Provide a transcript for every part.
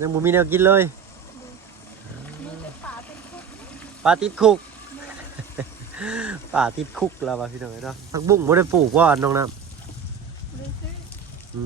ยังบ่มีแนวกินเลยมีแต่ป่าเป็นคุก ปลาติดคุก ปลาติดคุกแล้วว่ะพี่น้องเนาะผักบุ้งบ่ได้ปลูกว่าน้องน้ำ เลยซื้อ อื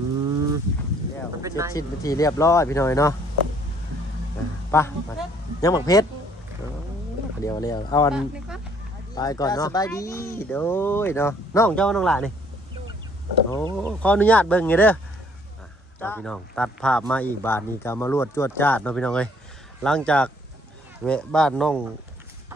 มเสร็จสิ้นพิธีเรียบร้อยพี่น้อยเนาะไปยังหมักเพชรเดี๋ยวเอาอัน นี่ก็ ไปก่อนเนาะสบายดีโดยเนาะน้องเจ้าน้องหลานนี่โอ้ขออนุญาตเบิ่งไงเด้อพี่น้องตัดภาพมาอีกบาทนี้ก็มาลวดจวดจ้าดเนาะพี่น้องเอ้ยหลังจากแวะบ้านน้อง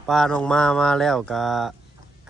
ป้าน้องมาแล้วก็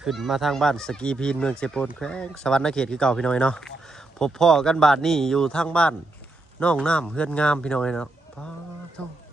ขึ้นมาทางบ้านสกีพีนเมืองเซโปนแขวงสวรรณเขตคือเก่าพี่น้อยเนาะพบพ่อกันบาทนี้อยู่ทางบ้านน้องน้ำเพื่อนงามพี่น้อยเนาะ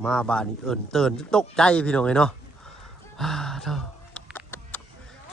มาบาทนี้เอิญเตือนตกใจพี่น้อยเนาะ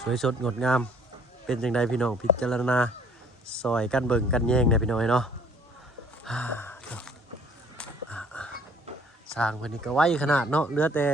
สวยสดงดงามเป็นจังใดพี่น้องพิจารณาซอยกันเบิ่งกันแย่งเนี่ยพี่น้อยเนาะสร้างเพิ่นนี่ก็ไว้ขนาดเนาะเหลือแต่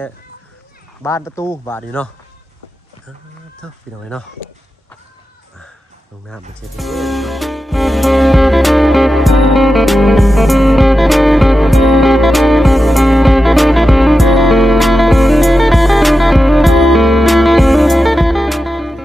บ้านประตูบาดนี้เนาะพี่น้อยเนาะลงน้ำมาเช็ดบรร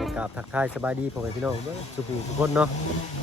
ยากาศทักทายสบายดีพ่อแม่พี่น้องสุขุมทุกคนเนาะ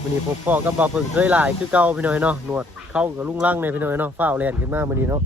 วันนี้พบพ่อกับบ่าวเพิ่งเคยหลายคือเก่าพี่น้อยเนาะหนวดเข้ากับลุงลังในพี่น้อยเนาะฟ้าวแลนขึ้นมาวันนี้เนาะ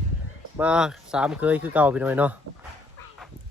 มา3เคยคือเก่าพี่น้อยเนาะ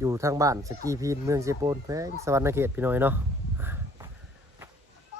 อยู่ทางบ้านสกีพีนเมืองเซโปนแขวงสวรรณเขตพี่น้อยเนาะ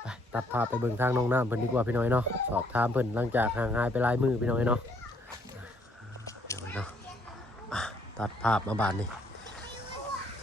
ไปตัดภาพไปเบิ่งทางน้องน้ำเพิ่นดีกว่าพี่น้อยเนาะสอบถามเพิ่นหลังจากห่างหายไปหลายมือพี่น้อยเนาะตัดภาพมาบานนี่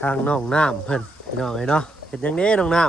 ทางน้องน้ำเพิ่นพี่น้อยเนาะเป็นยังไงน้องน้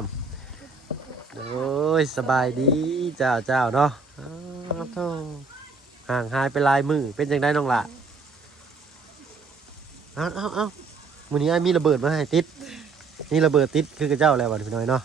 ำโอ้ยสบายดีเจ้าเนาะห่างหายไปหลายมือเป็นยังไงน้องล่ะเอามื้อนี้ไอ้มีระเบิดมาให้ติดนี่ระเบิดติดคือกระเจ้าแล้วบัดพี่น้อยเนาะ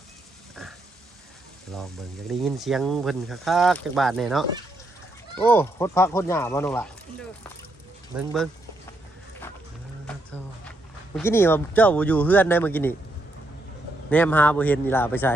ลองเบิ่งอยากได้ยินเสียงเพิ่นคักๆจากบ้านเนี่ยเนาะโอ้โคตรพักโคตรหยาบมาน้องล่ะเบิ่งเมื่อกี้นี่ว่าเจ้าอยู่เฮือนได้เมื่อกี้นี่แนมหาบ่เห็นนี่ล่ะไปใส่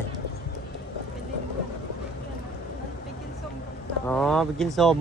อ๋อไปกินส้ม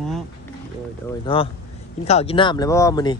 โดยเนาะกินข้าวกินน้ำเลยบ่มื้อนี้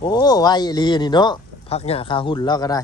โอ้ไวอีหลีนี่เนาะพักหญ้าคาหุ่นแล้วก็ได้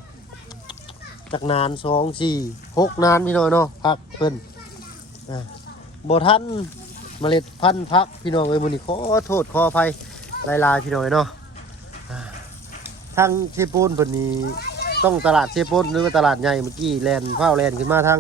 จักนาน2 4 6นานพี่น้อยเนาะพักเพิ่นบ่ทันเมล็ดพันธุ์พักพี่น้องเอ้ยมื้อนี้ขอโทษขออภัยหลายๆพี่น้อยเนาะทางเชโปนเพิ่นนี่ต้องตลาดเชโปนหรือว่าตลาดใหญ่เมื่อกี้แล่นฟ้าวแล่นขึ้นมาทาง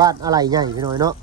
บ้านอะไรใหญ่พี่น้อยเนาะ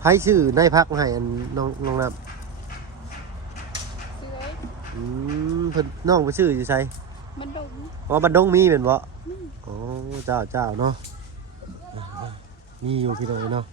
ไผชื่อในพักให้อันน้องน้ำเพิ่นน้องไปชื่ออยู่ไสมันดงอ๋อบันดงมีเป็นบ่อ๋อเจ้าเนาะมีอยู่พี่น้อยเนาะ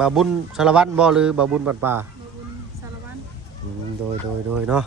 บาบุญสารวัตรบ่หรือบาบุญบัดป่าสารวัตรโดยเนาะ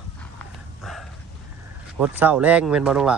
ฮดเช้าแรงเป็นบ่น้องล่ะ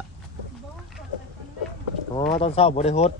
อ๋อตอนเช้าบ่ได้ฮด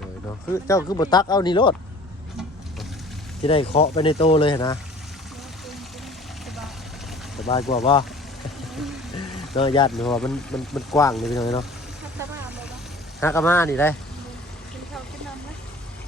โดยเนาะคือเจ้าคือบ่ตักเอานี่โลดที่ได้เคาะไปในโตเลยนะสบายกว่าบ่เนาะญาติเพราะว่ามันกว้างนี่พี่น้อยเนาะฮักกะมานี่ได้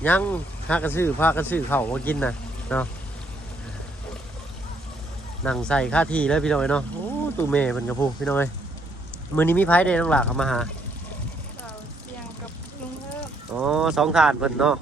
ยังฮักกะซื้อพากันซื้อข้าวมากินน่ะเนาะนั่งใส่ค่าที่เลยพี่น้อยเนาะโอ้ตู้เมย์มันกระพูพี่น้อยมื้อนี้มีไผได้น้องหลากเข้ามาหาเสียงกับลุงเฮิมอ๋อ2 ถาดเพิ่นเนาะ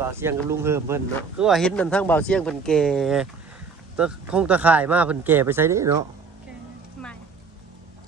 บ่าวเสียงกับลุงเฮิมเพิ่นเนาะคือว่าเห็นนั่นทั้งบ่าวเสียงเพิ่นแก่คงตะข่ายมาเพิ่นแก่ไปใส่เด้เนาะใหม่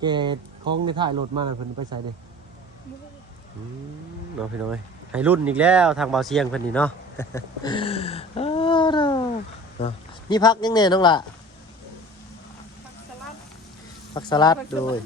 แก่ของในท้ายรถมาเพิ่นไปใส่เด้เนาะพี่น้อยให้รุ่นอีกแล้วทางบ่าวเสียงเพิ่นนี่เนาะเนาะนี่พักยังแน่น้องล่ะผักสลัดโดย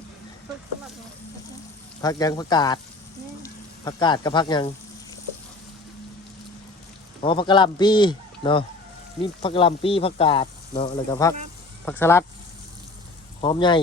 ผักยังผักกาดกับผักยังอ๋อผักกะหล่ำปีเนาะนี่ผักกะหล่ำปีผักกาดเนาะแล้วก็ผักสลัดหอมใหญ่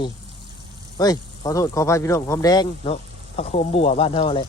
เฮ้ยขอโทษขออภัยพี่น้องหอมแดงเนาะผักโขมบัวบ้านเฮาเลย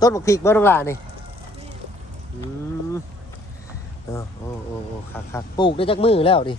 ต้นบักพริกบ้านน้องล่ะนี่โอ้คักปลูกได้จักมือแล้วดิ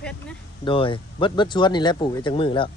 เพชรนะโดยเบิดชวนนี่แหละปลูกได้จักมือแล้ว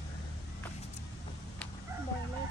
บ่เลย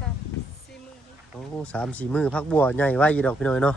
3-4 มื้อโอ้ 3-4 มื้อพักบัวใหญ่ไว้อยู่ดอกพี่น้อยเนาะ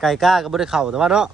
ไก่ก้าก็บ่ได้เข้าแต่ว่าเนาะ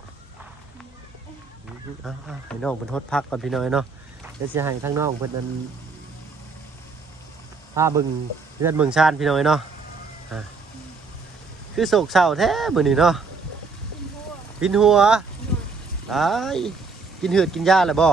ให้น้องเพิ่นทดพักก่อนพี่น้อยเนาะเดี๋ยวสิให้ทางน้องเพิ่นนั้นพาเบิ่งเรือนเมืองชานพี่น้อยเนาะคือโศกเศร้าแท้มื้อนี้เนาะวินหัวตายกินเหือดกินยาแล้วบ่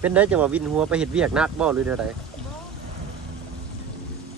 เป็นได้จังว่าวินหัวไปเฮ็ดเวียกหนักบ่หรือเดี๋ยวใด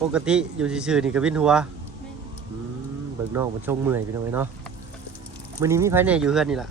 ปกติอยู่ซื่อๆนี่ก็วินหัวเบิ่งน้องมันชงเมื่อยพี่น้อยเนาะมื้อนี้มีไผแหน่อยู่เฮือนนี่ล่ะ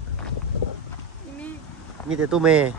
มีแต่ตู้เมย์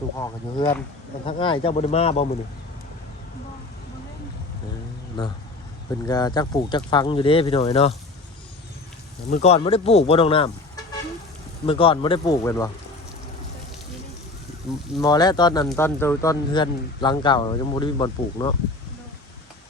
ตู้พ่อกันอยู่เฮือนแต่ทั้งอ้ายเจ้าบ่ได้มาบ่มื้อนี้เนาะเพิ่นก็จักปลูกจักฟังอยู่เด้พี่น้อยเนาะมื้อก่อนบ่ได้ปลูกบ่น้องน้ำมื้อก่อนบ่ได้ปลูกแม่นบ่หมอแล้วตอนนั้นตอนเฮือนหลังเก่ายังบ่ได้มีบ่อนปลูกเนาะ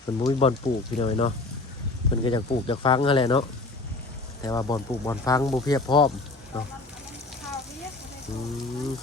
เพิ่นบ่มีบ่อนปลูกพี่น้อยเนาะเพิ่นก็อยากปลูกอยากฟังนั่นแหละเนาะแต่ว่าบ่อนปลูกบ่อนฟังบ่เพียบพร้อมเนาะ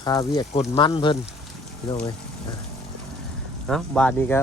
ค่าเวียกกลมันเพิ่นพี่น้องเอ้ยเนาะบาทนี้ก็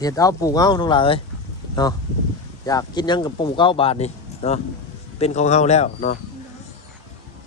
เฮ็ดเอาปลูกเอาน้องหลาเอ้ยเนาะอยากกินหยังก็ปลูกเอาบาทนี้เนาะเป็นของเฮาแล้วเนาะ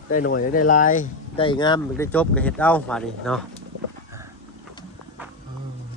ได้หน่อยได้ลายได้งามได้จบก็เฮ็ดเอาบาทนี้เนาะ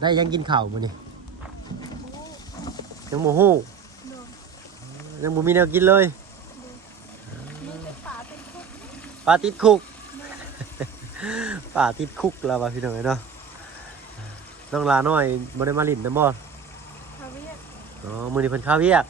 ได้ยังกินข้าวมื้อนี้ยังบ่ฮู้ยังบ่มีแนวกินเลยปลาติดคุกป่าติดคุกแล้วว่ะพี่น้องเนาะน้องลาน้อยบ่ได้มาลิ้นนำบ่อ๋อมื้อนี้เพิ่นข้าวเวียก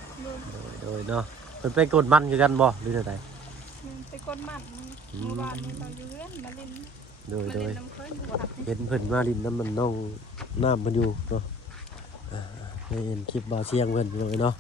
โดยเนาะเพิ่นไปกดมันคือกันบ่หรือจังไดไปกดมันเมื่อวานนี้เราอยู่เรือนมาเล่นโดยเห็นเพิ่นมาลิ้นน้ำมันน้องน้ำเพิ่นอยู่เนาะเห็นคลิปบ่าวเสียงเพิ่นพี่น้องเนาะ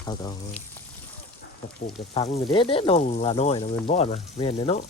เขาก็จะปลูกจะฟังอยู่เด้น้องลาน้อยนะแม่นบ่นะแม่นเนาะ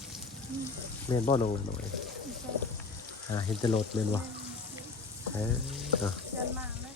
แม่นบ่น้องลาน้อยเห็นแตลดแม่นบ่เนาะยันมาเลย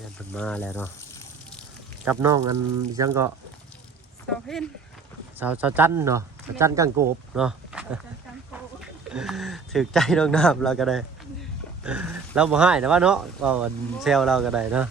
ยันเพิ่นมาแล้วเนาะกับน้องอันยังก็สาวเพ็ญสาวจันเนาะสาวจันกังโกบเนาะถึกใจน้องน้ำเราก็ได้เราบ่ให้แต่ว่าเนาะว่าเซลเราก็ได้เนาะ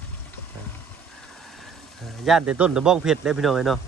ย่านแต่ต้นตะบ้องเพชรได้พี่น้องเนาะ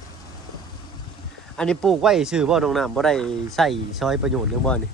อันนี้ปลูกไว้ชื่อบ่น้องน้ำบ่ได้ใส่ซอยประโยชน์ยังบ่นี่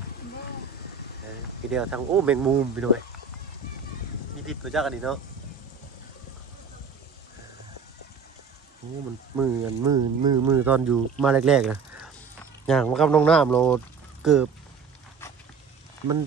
ทีเดียวทางโอ้แมงมุมพี่น้องมีติดตัวจักอันนี้เนาะโอ้มันมือตอนอยู่มาแรกๆนะอย่างมากับน้องน้ำเราเกือบมัน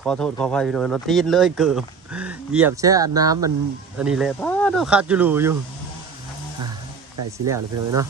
ขอโทษขออภัยพี่น้องเนาะตีนเลยเกือบเหยียบแช่น้ำมันอันนี้เลยป้าเนาะขาดจุลูอยู่ใส่สีแล้วเลยพี่น้องเนาะ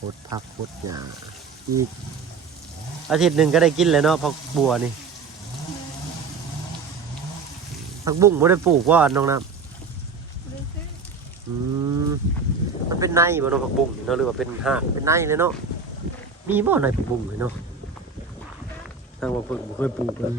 หดผักหดหญ้าอีกอาทิตย์หนึ่งก็ได้กินเลยเนาะผักบัวนี่ผักบุ้งไม่ได้ปลูกว่าน้องน้ำมันเป็นในบ่เนาะผักบุ้งเนาะหรือว่าเป็นหากเป็นในเลยเนาะมีบ่ในผักบุ้งเลยเนาะตั้งว่าเพิ่งบ่เคยปลูกเลย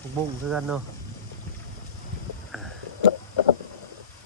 ผักบุ้งคือกันเนาะ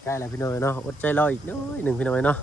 ใกล้แล้วพี่น้อยเนาะอดใจรออีกน้อยหนึ่งพี่น้อยเนาะ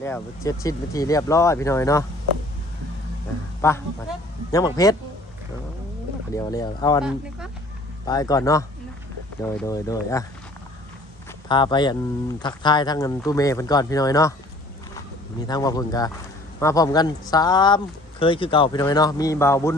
แล้วเช็ดชิ้นวิธีเรียบร้อยพี่น้อยเนาะไปยังหมักเพชรเดี๋ยวเอาอันไปก่อนเนาะโดยอ่ะพาไปอันทักทายทั้งอันตู้เมย์เพิ่นก่อนพี่น้อยเนาะมีทั้งว่าเพิ่นก็มาพร้อมกัน3เคยคือเก่าพี่น้อยเนาะมีบ่าวบุญ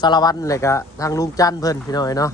สารวัตรเลยก็ทางลุงจันเพิ่นพี่น้อยเนาะ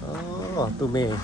โอ้ตู้เมย์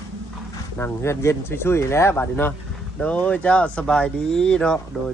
นั่งเฮือนเย็นชุยๆแล้วบาดนี้เนาะโดยเจ้าสบายดีเนาะโดย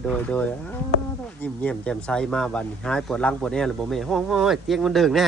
ยิ้มเยี่ยมแจ่มใสมาบัดนี้หายปวดหลังปวดแอวหรือบ่แม่ห้อยเตียงมันดึงแน่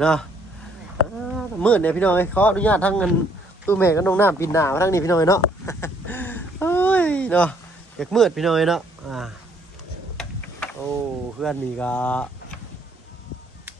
เนาะมืดเนี่ยพี่น้อยขออนุญาตทั้งเงินตู้แม่กับน้องน้ำปีนหน้ามาทั้งนี้พี่น้อยเนาะเฮ้ยเนาะอยากมืดพี่น้อยเนาะโอ้เพื่อนนี่ก็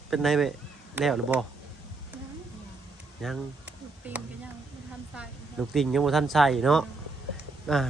เป็นไงเว้ยแล้วหรือบ่ยัง ลูกติงก็ยังไม่ทันใส่ ลูกติงยังบ่ทันใส่เนาะ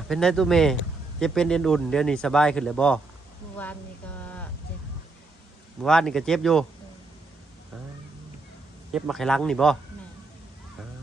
เป็นไงตู้แม่เจ็บเป็นเดือนอุ่นเดี๋ยวนี้สบายขึ้นเลยบ่เมื่อวานนี้ก็เจ็บ เมื่อวานนี่ก็เจ็บอยู่เจ็บมาไขลังนี่บ่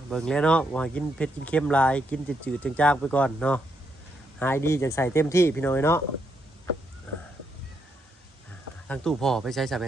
เบิ่งแล้วเนาะว่ากินเผ็ดกินเค็มหลายกินจืดๆจางๆไปก่อนเนาะ หายดีจังใส่เต็มที่พี่น้อยเนาะทางตู้พ่อไปใช้ใช่ไหม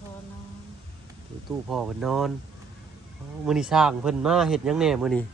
พอนอน ตู้พ่อเพิ่นนอนโอ้มื้อนี้สร้างเพิ่นมาเฮ็ดหยังแหน่มื้อนี้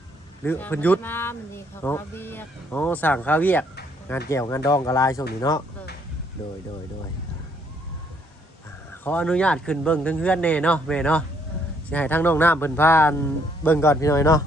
หรือเพิ่นหยุด น้ำนี่เขาเบียก อ๋อสร้างข้าวเวียกงานแก้วงานดองก็หลายช่วงนี้เนาะ เลย โดยขออนุญาตขึ้นเบิ่งทั้งเฮือนแน่เนาะแม่เนาะสิให้ทางน้องน้ำเพิ่นพาเบิ่งก่อนพี่น้อยเนาะ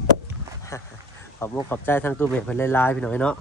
ขอบคุณขอบใจทางตู้เมฆเพิ่นหลายๆพี่น้อยเนาะ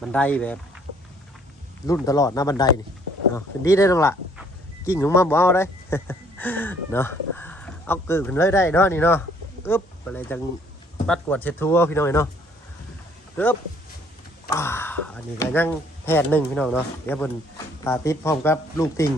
บันไดแบบรุ่นตลอดนะบันไดนี่เนาะขึ้นดีได้น้องละกิ้งลงมาบ่เอาได้ เนาะเอาเกิดขึ้นเลยได้เนาะนี่เนาะอึ๊บอะไรจังปัดกวาดเช็ดทั่วพี่น้อยเนาะอึ๊บอันนี้ก็ยังแผ่นหนึ่งพี่น้องเนาะเดี๋ยวเพิ่นตาติดพร้อมกับลูกติ่ง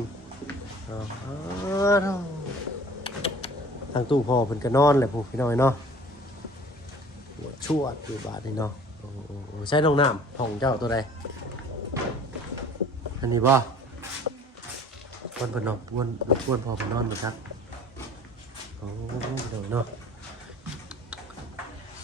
ทางตู้พ่อเพิ่นก็นอนแหละพวกพี่น้อยเนาะปวดชวดอยู่บาดนี่เนาะโอ้ใช้น้องน้ำของเจ้าตัวใดอันนี้บ่เพิ่นเนาะรบกวนพ่อเพิ่นนอนบ่ครับโอ้เดี๋ยวเนาะ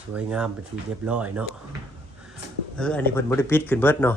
สวยงามเป็นที่เรียบร้อยเนาะอันนี้เพิ่นบ่ได้ปิดขึ้นเบิดเนาะ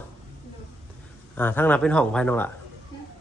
ทางนั้นเป็นห้องไผน้องล่ะ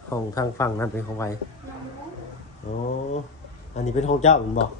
ห้องทางฝั่งนั้นเป็นของไผโอ้อันนี้เป็นห้องเจ้าผมบอก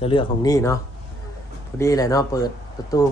จะเลือกของนี่เนาะพอดีเลยเนาะเปิดประตู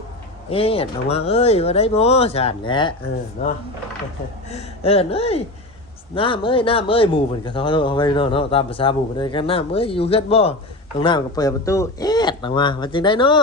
ออกมาเอ้ยว่าได้บ่ฉันแหละเนาะเอ้ยน้ำเอ้ยหมู่เพิ่นก็เขาไปเนาะตามภาษาหมู่เพิ่นเลยกันน้ำเอ้ยอยู่เฮือนบ่ตรงน้ำก็เปิดประตูออกมาว่าจังได๋เนาะ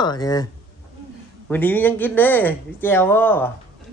มื้อนี้มีหยังกินเด้มีแจ่วบ่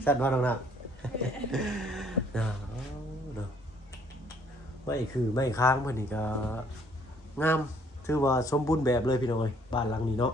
ฉันว่าน้องน้ำเนาะไม่คือไม่ค้างเพิ่นนี่ก็งามถือว่าสมบูรณ์แบบเลยพี่น้อยบ้านหลังนี้เนาะ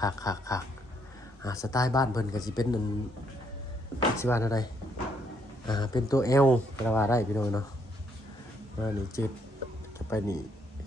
คักสไตล์บ้านเพิ่นก็สิเป็นนั่นสิว่าอะไรเป็นตัว L ก็ว่าได้พี่น้อยเนาะนี่จืดจะไปนี่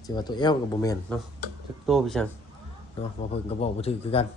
สิว่าตัว L ก็บ่แม่นเนาะจักโตพี่ชังเนาะบ่เพิ่นก็บอกบ่ถูกคือกัน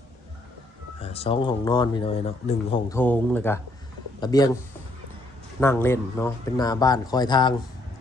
2ห้องนอนพี่น้อยเนาะ1ห้องโถงแล้วก็ระเบียงนั่งเล่นเนาะเป็นหน้าบ้านคอยทาง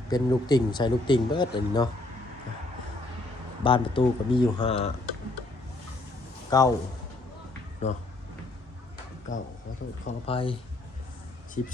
เป็นลูกติ่งใส่ลูกติ่งเบิดอันนี้เนาะบ้านประตูก็มีอยู่9เนาะ9ขอโทษขออภัย15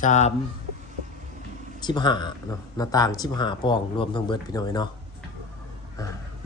เนาะหน้าต่าง15ปล่องรวมทั้งเบิดพี่น้อยเนาะ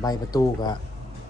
ใบประตูก็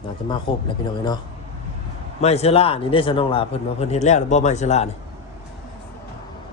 น่าจะมาครบแล้วพี่น้อยเนาะไม้เชล่านี่ได้สนองลาเพิ่นมาเพิ่นเฮ็ดแล้วหรือบ่ไม้เชล่านี่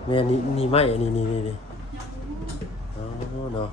แม่นี่ไม้อันนี้อ๋อเนาะ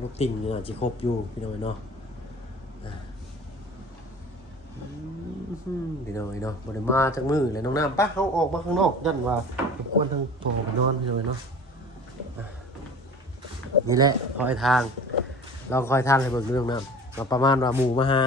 ลูกติ่งนี่น่าจะครบอยู่พี่น้อยเนาะพี่น้อยเนาะบ่ได้มาจากมือเลยน้องน้ำปะเฮาออกมาข้างนอกยันว่ารบกวนทางพ่อไปนอนพี่น้อยเนาะนี่แหละคอยทางลองคอยทางให้เบิ่งเรื่องน้ำประมาณว่าหมู่มาหา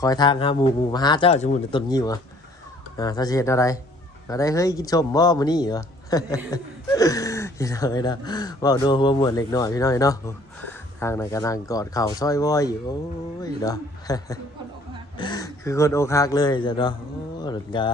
คอยทางหาหมู่มาหาเจ้าจมูกต้นยิ้วถ้าเฮ็ดอะไรเฮ้ยกินชมบ่มื้อนี้เหรอ พี่น้อยนะเว้าดูหัวหมวดเล็กน้อยพี่น้อยเนาะทางไหนก็นั่งกอดเข่าซอยว้อยอยู่โอ้ยเนาะ คือคนอกหักเลยจ้ะเนาะโอ้หลุดกา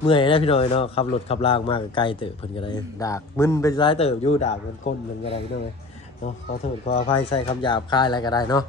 เมื่อยแล้วพี่น้อยเนาะขับรถขับล่างมากไกลเต๋อเพิ่นก็ได้ดากมึนเป็นซ้ายเต๋ออยู่ดากมันก้นมันก็ได้ด้วยเนาะขอโทษขออภัยใส่คำหยาบคายอะไรก็ได้เนาะ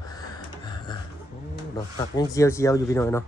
เนาะหักยังเชียวอยู่พี่น้อยเนาะ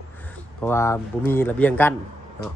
เพราะว่าบ่มีระเบียงกั้นเนาะ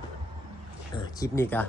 คลิปนี้ก็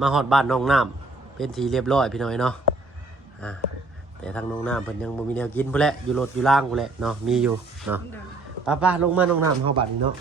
มาฮอดบ้านน้องน้ำเป็นทีเรียบร้อยพี่น้อยเนาะแต่ทางน้องน้ำเพิ่นยังบ่มีแนวกินพุ่นแหละอยู่รถอยู่ล่างพุ่นแหละเนาะมีอยู่เนาะป้าลงมาน้องน้ำเฮาบัดนี้เนาะ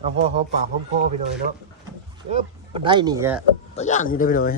เอาพอหอมปากหอมคอพี่น้อยเนาะได้นี่แกตัวอย่างนี่ได้พี่น้อย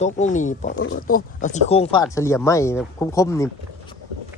ตกลงนี่ปอโตเอาสิโครงฟาดเฉลี่ยไม้แบบคมๆนี่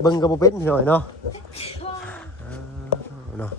เบิ่งก็บ่เป็นพี่น้อยเนาะเนาะ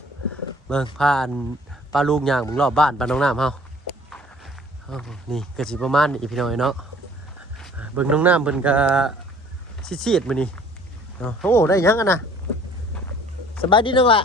เบิ่งผ่านปลาลูกย่างมึงรอบบ้านปลาน้องน้ำเฮานี่ก็สิประมาณนี้พี่น้อยเนาะเบิ่งน้องน้ำเพิ่นก็ซีดๆมื้อนี้เนาะโอ้ได้หยังกันนะสบายดีน้องละ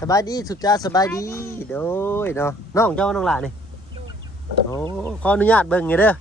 สบายดีสุดจ้าสบายดีโดยเนาะน้องเจ้าน้องละนี่โอ้ขออนุญาตเบิ่งไงเด้อ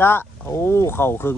จ้าโอ้เข่าครึ่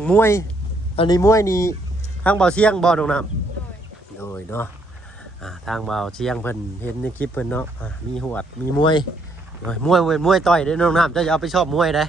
งมวยอันนี้มวยนี่ทางเบาเสียงบ่น้องน้ำโดยเนาะทางเบาเสียงเพิ่นเห็นในคลิปเพิ่นเนาะมีหวดมีมวยมวยต่อยได้น้องน้ำเจ้าจะเอาไปชอบมวยได้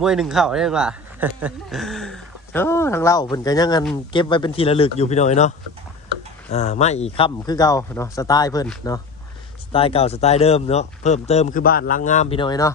มวยหนึ่งเข่าได้หรือเปล่า ทางเราเพิ่นก็ยังเก็บไว้เป็นที่ระลึกอยู่พี่น้อยเนาะ ไม่อีกค่ำคือเก่าเนาะสไตล์เพิ่นเนาะสไตล์เก่าสไตล์เดิมเนาะเพิ่มเติมคือบ้านหลังงามพี่น้อยเนาะ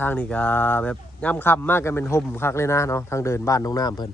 ทางนี้ก็แบบย่ำค่ำมากกันเป็นห่มคักเลยนะเนาะทางเดินบ้านน้องน้ำเพิ่น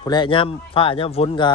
ผู้แลย่ำฟ้าย่ำฝนก็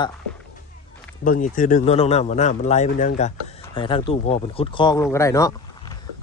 เบิ่งอีกทีหนึ่งเนาะน้องน้ำว่าน้ำมันไหลมันยังกะให้ทางตู้พอเป็นขุดคลองลงก็ได้เนาะ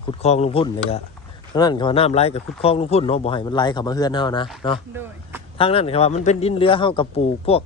ขุดคลองลงพุ่นเลยก็ทางนั้นเขาน้ำไหลกับขุดคลองลงพุ่นเนาะบ่ให้มันไหลเข้ามาเฮือนเฮานะเนาะ โดย ทางนั้นครับว่ามันเป็นดินเรือเฮากับปลูกพวก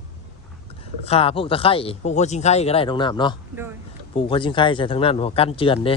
ข่าพวกตะไคร้พวกโคชิงไข่ก็ได้น้องน้ำเนาะ โดย ปลูกโคชิงไข่ใส่ทางนั้นพวกกั้นเจือนเด้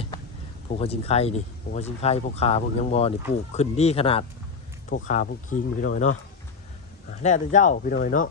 ปลูกโคชิงไข่นี่ปลูกโคชิงไข่พวกข่าพวกยังบอนี่ปลูกขึ้นดีขนาดพวกข่าพวกคิงพี่น้อยเนาะแล้วแต่เจ้าพี่น้อยเนาะ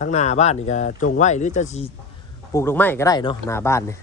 ทั้งหน้าบ้านนี่ก็จงไว้หรือจะสิปลูกดอกไม้ก็ได้เนาะหน้าบ้านนี่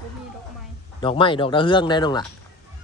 กูมีดอกไม้ ดอกไม้ดอกดาวเฮืองได้น้องล่ะ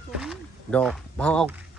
กูมี ดอกเขา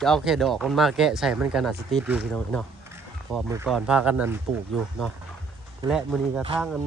เอาแค่ดอกมันมาแกะใส่มันกันอาจสิติดอยู่พี่น้องเนาะเพอมือก่อนพากันนั่นปลูกอยู่เนาะและมื้อนี้ก็ทางอัน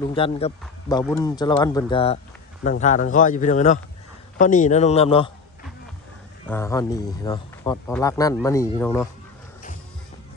ลุงจันทร์กับบ่าวบุญจรวันเพิ่นก็นั่งท่านั่งคอยอยู่พี่น้องเนาะฮอดนี่นะน้องนำเนาะฮอดนี่เนาะฮอดลักนั่นมานี่พี่น้องเนาะ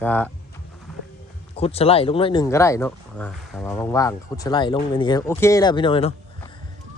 ก็ขุดสไลด์ลงหน่อยหนึงก็ได้เนาะถ้าว่าว่างๆขุดสไลด์ลงในนี้ก็โอเคแล้วพี่น้องเนาะ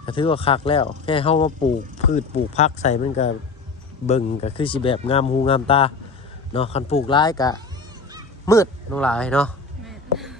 ก็ถือว่าคักแล้วแค่เฮามาปลูกพืชปลูกผักใส่มันก็เบิ่งก็คือสิแบบงามหูงามตาเนาะคันปลูกร้ายก็มืดน้องหลายเนาะ แม่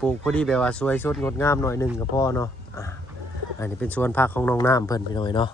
ปลูกพอดีแบบว่าสวยสดงดงามหน่อยหนึ่งก็พอเนาะอันนี้เป็นสวนผักของน้องน้ำเพิ่นไปหน่อยเนาะ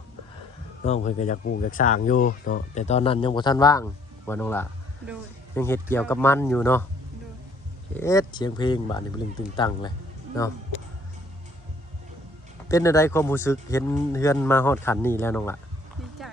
น้องเพิ่นก็อยากปลูกอยากสร้างอยู่เนาะแต่ตอนนั้นยังบ่ทันว่างว่าน้องล่ะ โดย ยังเฮ็ดเกี่ยวกับมันอยู่เนาะ โดย เฮ็ดเสียงเพลงบ้านนี้เป็นเรื่องตึงตังเลยเนาะเป็นอะไรความรู้สึกเห็นเฮือนมาฮอดขันนี่แล้วน้องล่ะ ดีใจ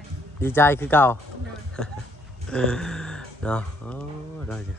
ดีใจคือเก่า โดย เนาะโอ้ได้จ้ะ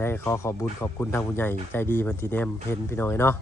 ได้ขอบคุญขอบคุณทางผู้ใหญ่ใจดีเพิ่นที่แนมเห็นพี่น้อยเนาะ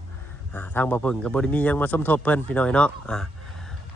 ทางบ่เพิ่งก็บ่ได้มีหยังมาสมทบเพิ่นพี่น้อยเนาะ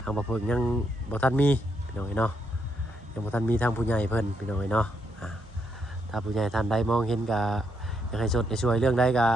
ทางบ่เพิ่งยังบ่ทันมีพี่น้อยเนาะยังบ่ทันมีทางผู้ใหญ่เพิ่นพี่น้อยเนาะถ้าผู้ใหญ่ท่านใดมองเห็นก็อยากให้สดให้ช่วยเรื่องใดก็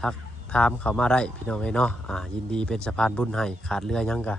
ทักถามเข้ามาได้พี่น้อยเนาะยินดีเป็นสะพานบุญให้ขาดเรือหยังก็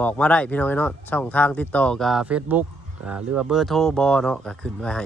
บอกมาได้พี่น้อยเนาะช่องทางติดต่อกับ Facebook หรือว่าเบอร์โทรบ่เนาะก็ขึ้นไว้ให้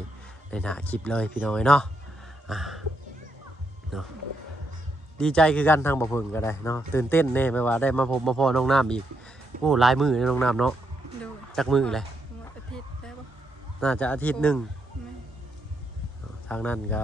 ในหน้าคลิปเลยพี่น้อยเนาะเนาะดีใจคือกันทางบ่เพิ่งก็ได้เนาะตื่นเต้นแน่ไม่ว่าได้มาพบมาพอน้องน้ำอีกโอ้หลายมือน้องน้ำเนาะ โดย จักมือเลย หมดอาทิตย์ได้ปะ น่าจะอาทิตย์หนึ่ง แม่ ทางนั้นก็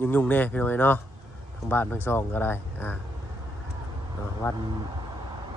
ยุ่งๆแน่พี่น้อยเนาะทางบ้านทางซองก็ได้เนาะวัน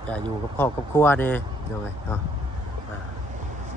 จะอยู่กับครอบกับครัวเนี่ยยังไงเนาะ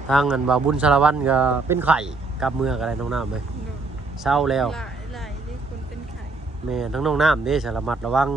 ทางเงินบ่าวบุญสารวัตรก็เป็นไข่กับเมืองอะไรน้องน้ำเลย โดย เศร้าแล้ว หลายที่คุณเป็นไข่ แม่ทั้งน้องน้ำเด้สารมัดระวัง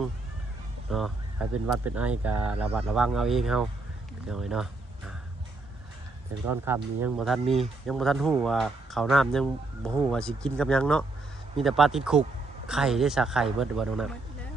เนาะใครเป็นหวัดเป็นไอก็ระบัดระวังเอาเองเฮาเดี๋ยวเนาะแต่ตอนค่ำนี่ยังบ่ทันมียังบ่ทันฮู้ว่าข้าวน้ำยังบ่ฮู้ว่าสิกินกับหยังเนาะมีแต่ปลาติดคุกไข่ได้สาไข่เบิดบ่น้อง หม น้ำ ดแล้ว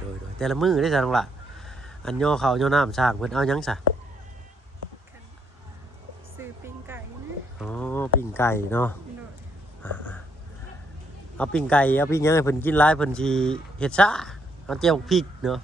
โดยแต่ละมื้อได้ซะน้องล่ะอันย่อข้าวย่อน้ำสร้างเพิ่นเอาหยังซะ ซื้อปิ้งไก่นะ อ๋อปิ้งไก่เนาะ โดย เอาปิ้งไก่เอาปิ้งหยังให้เพิ่นกินหลายเพิ่นสิเฮ็ดซะเอาเจียวพริกเนาะ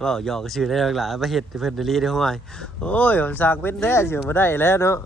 แม่ ว่าหยอกชื่อได้หลายมาเห็ดเพิ่นรีได้ห้อยโอ้ยสร้างเป็นแท้เชื่อมาได้แล้วเนาะ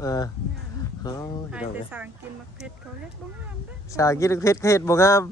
โอ้ย ให้ ดอก แต่ เลย สั่งกินมักเผ็ดเขาเฮ็ดบ่งามเด้อ สร้างกินเพชรเฮ็ดบ่งาม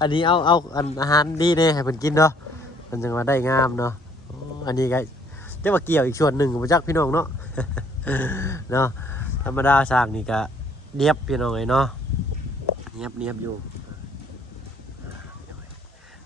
อันนี้เอาอันอาหารดีเนี่ยให้เพิ่นกินเนาะมันจึงมาได้งามเนาะอันนี้ก็จะมาเกี่ยวอีกส่วนหนึ่งบ่จักพี่น้องเนาะ เนาะธรรมดาสร้างนี่ก็เนียบพี่น้องเนาะเนียบอยู่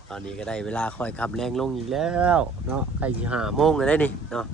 ตอนนี้ก็ได้เวลาค่อยขับแรงลงอีกแล้วเนาะใกล้สิ5 โมงแล้วได้นี่เนาะ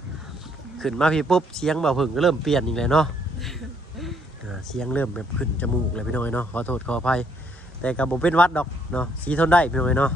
ขึ้นมาพี่ปุ๊บเสียงเบาผึ่งก็เริ่มเปลี่ยนอีกเลยเนาะเสียงเริ่มแบบขึ้นจมูกเลยพี่น้อยเนาะขอโทษขออภัยแต่กับผมเป็นหวัดดอกเนาะสีทนได้พี่น้อยเนาะ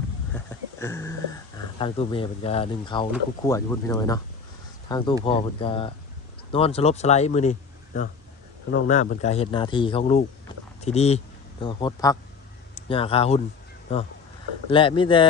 ทางตู้เมย์เป็นจะหนึ่งเขาลูกคู่อยู่คุณพี่น้อยเนาะทางตู้พ่อเป็นจะนอนสลบสไลด์มือนี่เนาะข้างนอกหน้าเป็นการเห็นนาทีของลูกที่ดีเนาะฮดพักหญ้าคาหุ่นเนาะและมีแต่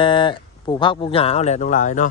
ปลูกพักปลูกหญ้าเอาแหละน้องหลายเนาะ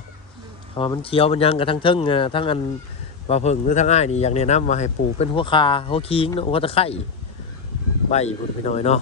เพราะมันเคี้ยวมันยังกับทั้งเทิงทั้งอันว่าเพิ่งหรือทั้งอ้ายนี่อยากแนะนำว่าให้ปลูกเป็นหัวคาหัวคิงเนาะหัวตะไคร้ใบคุณพี่น้อยเนาะ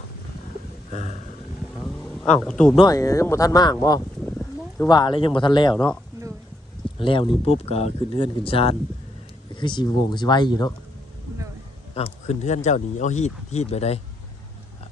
อ้าวตูบน้อยยังบ่ทันมากบ่คือว่าอะไรยังบ่ทันแล้วเนาะ โดย แล้วนี่ปุ๊บก็ขึ้นเฮือนขึ้นชานคือสิวงสิไว้อยู่เนาะ โดย อ้าวขึ้นเฮือนเจ้านี่เอาฮีดไปได้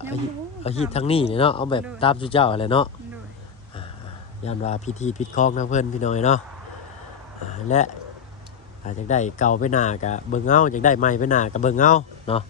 ยังบ่ เอาฮีดทางนี้เลยเนาะเอาแบบตามสุเจ้าอะไรเนาะ โดย ยันว่าพิธีพิดคล้องทั้งเพิ่นพี่น้อยเนาะและอาจจะได้เก่าไปหน้ากับเบิ่งเอาอยากได้ใหม่ไปหน้ากับเบิ่งเอาเนาะ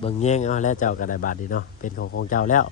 เบิ่งแย่งเอาแล้วเจ้าก็ได้บาทนี้เนาะเป็นของเจ้าแล้ว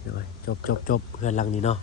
เดี๋ยวจบเพื่อนหลังนี้เนาะ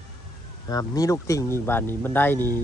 นี่ลูกติ่งอีกบาทนี้มันได้นี่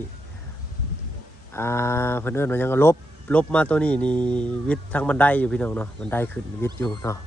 เพิ่นเอิ้นว่ายังลบมาตัวนี้นี่วิทย์ทั้งบันไดอยู่พี่น้องเนาะบันไดขึ้นวิทย์อยู่เนาะ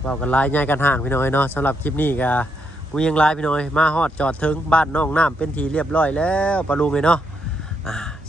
เว้ากันหลายใหญ่กันห่างพี่น้อยเนาะสำหรับคลิปนี้ก็กูยังหลายพี่น้อยมาฮอดจอดถึงบ้านน้องน้ำเป็นทีเรียบร้อยแล้วปะลุงเลยเนาะ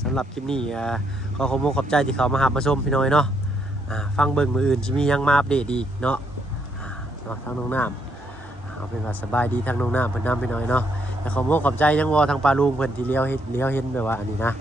สำหรับคลิปนี้ขอขอบใจที่เขามาหามาชมพี่น้อยเนาะฟังเบิ่งมืออื่นจะมียังมาอัปเดตอีกเนาะทางน้องน้ำเอาเป็นว่าสบายดีทางน้องน้ำเพิ่นนำพี่น้อยเนาะแต่ขอบใจยังวอทางปลาลุงเพิ่นที่เลี้ยวเห็นแบบว่าอันนี้นะ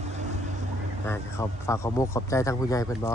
เขาฝากขอบใจทางผู้ใหญ่เพิ่นบ่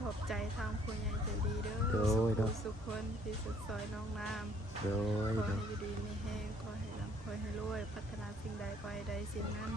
ขอบใจทางผู้ใหญ่ใจดีเด้อสุขคนที่สุดซอยน้องน้ำขอให้อยู่ดีมีแห้งขอให้ร่ำขอให้รวยพัฒนาสิ่งใดขอให้ได้สิ่งนั้น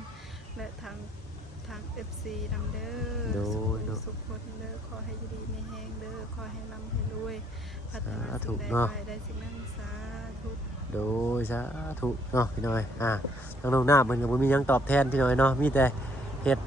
และทาง FC นำเด้อสุขคนเด้อขอให้อยู่ดีมีแห้งเด้อขอให้ร่ำให้รวยพัฒนาสิ่งใดขอให้ได้สิ่งนั้นสาธุโดยสาธุเนาะพี่น้อยทางน้องน้ำเพิ่นก็บ่มีหยังตอบแทนพี่น้อยเนาะมีแต่เฮ็ด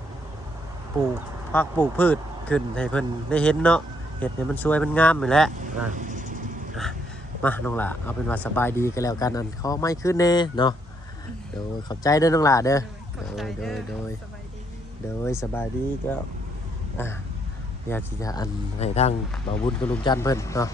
ปลูกผักปลูกพืชขึ้นให้เพิ่นได้เห็นเนาะเห็ดเนี่ยมันสวยมันงามอยู่แล้วมาน้องหล่าเอาเป็นว่าสบายดีกันแล้วกันอันเขาไม่ขึ้นเน่เนาะโดยขอบใจเด้อน้องหล่าเด้อโดยสบายดีเจ้าอยากที่จะอันให้ทางบ่าวบุญกับลุงจันเพิ่นเนาะ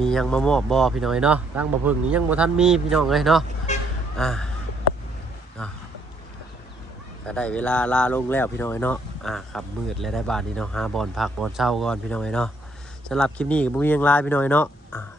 มียังมามอบบ่พี่น้อยเนาะทางบ่าวพึ่งนี่ยังบ่ทันมีพี่น้องเลยเนาะก็ได้เวลาลาลงแล้วพี่น้อยเนาะขับมืดแล้วได้บาทนี้เนาะหาบอนผักบอนเช่าก่อนพี่น้อยเนาะสำหรับคลิปนี้ก็บ่มีหยังหลายพี่น้อยเนาะ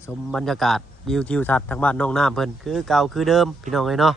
ชมบรรยากาศวิวทิวทัศน์ทางบ้านน้องน้ำเพิ่นคือเก่าคือเดิมพี่น้องเอ้ยเนาะ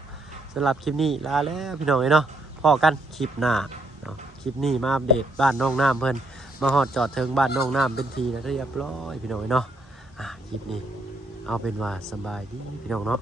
สำหรับคลิปนี้ลาแล้วพี่น้องเอ้ยเนาะพอกันคลิปหน้าเนาะคลิปนี้มาอัปเดตบ้านน้องน้ำเพิ่นมาฮอดจอดถึงบ้านน้องน้ำเป็นทีแล้วเรียบร้อยพี่น้องเอ้ยเนาะคลิปนี้เอาเป็นว่าสบายดีพี่น้องเนาะ